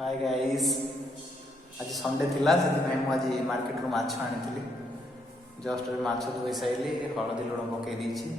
Hi guys आज Sunday थिला से आज मार्केट रू माछ आनी जस्ट माछ धोई सारे हलदी लुण पकई देछि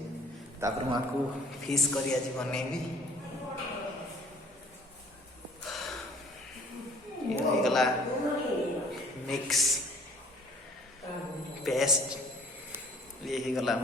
तापर माको फिश करी आज बनैबी ये हो गला मिक्स पेस्ट ये हो गला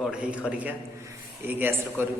कढ़ई खरिका ये गैस रे करू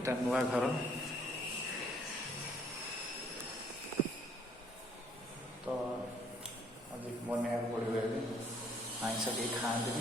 एटा नुआ घर तो आज बनवा पड़े आईस के खाते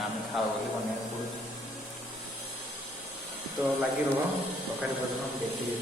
आम खाओ बोली बनवा पड़े तो लगी रुह तरकारी पत्र देखिए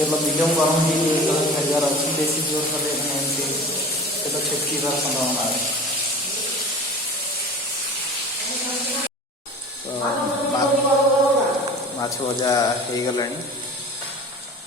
तेल मीडियम गरम खाइबार अच्छी बेसी जोर कले तेल छेटकार संभावना है माछ भजा हो गला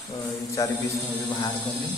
तो 4 पीस मुझे बाहर कली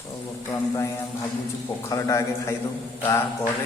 तो बर्तमान भावुँ पखालटा आगे खाईदे तापर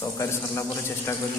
तरकारी सरला चेष्टा कर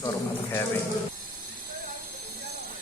गरम भात खाया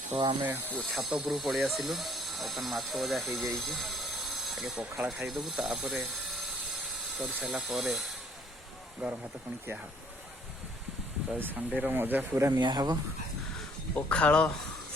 तो आम छात उपरू पलि आसलु बर्तमान माछ भजा हो जाए आगे पखाड़ खाईदेबू तापर कर सारापर गरम भात पुणी क्या तो संडे मजा पूरा निया हब पखाड़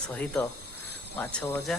सहित माछ भजा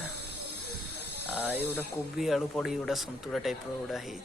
ये गोटे कोबी आलू पड़ी गोटे संतुला टाइप गोटा है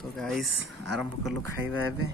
तो गाइस आरंभ कलु खाइबा एबे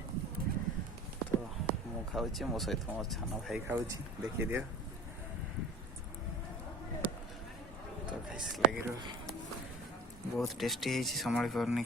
तो मु खाऊची मो सहित मो छान भाई खाऊची देखि दियो तो गाइस लगी रो बहुत टेस्टी है संभाली पारनी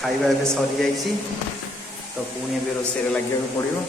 खाइबा ए सरी जाइए तो पुणी ए रोसे लगे पड़ो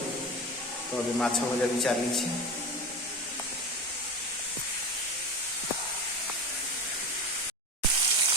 तो अभी माछ भजा भी चली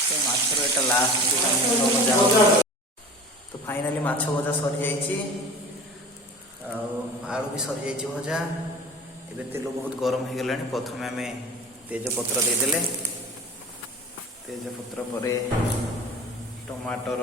तो माछर एटा लास्ट तो फाइनाली माछ भजा सरी जाइए आलू भी सरी जाइए भजा एबे तेल बहुत गरम हो गलानी प्रथम आम तेजपत्र देदेले तेजपत्र पर टमाटर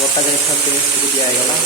बटा जाए पेस्ट भी दिगला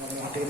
लुण टे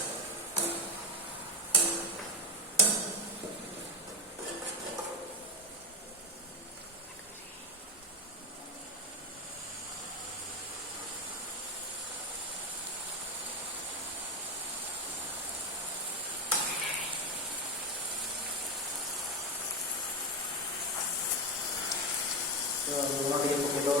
पकईदब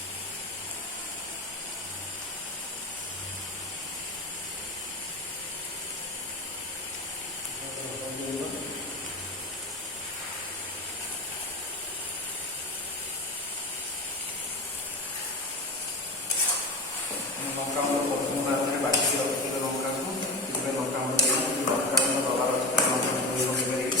ଲଙ୍କା ଗୁଣ୍ଡ ପ୍ରଥମ ଭାବରେ ବାଟିକି ରଖିଥିଲେ ଲଙ୍କାକୁ ଏବେ ଲଙ୍କା ଗୁଣ୍ଡ ଲଙ୍କା ଗୁଣ୍ଡ ଦେବାର ଅଛି ଲଙ୍କା ଗୁଣ୍ଡ ପକେଇପାରିବି।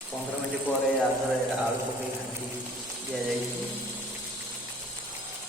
पंद्रह मिनट पर आलू पकई घाटी दि जाए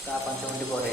5 मिनट पर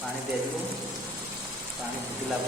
पानी दिया पानी फुटिला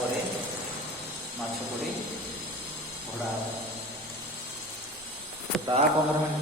माछ पड़ी घोड़ा ता 15 मिनट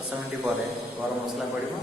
10 मिनट पर गरम मसला पड़ो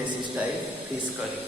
देसी स्टाइल फिश करी।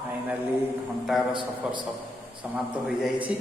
फाइनाली घंटार सफर समाप्त हो जाइए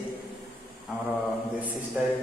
आमर देसी स्टाइल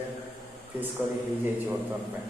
फिश करी हो जाइए बर्तमान पे।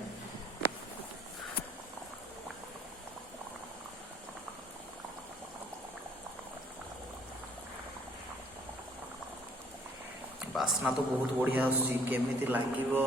बास्ना तो बहुत बढ़िया केमिति लागिवो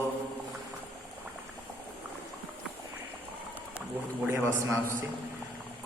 बहुत बढ़िया बास्ना आसुची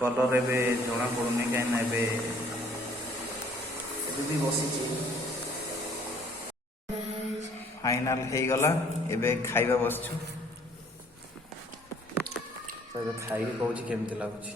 कलर एबे जना पड़ुनी कहीं एबे भी बसी फाइनाल हो गला एबे खाइबा बसछु तो एबे खाई कहूँ केमती लगुच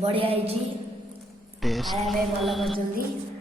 बढ़िया भल कर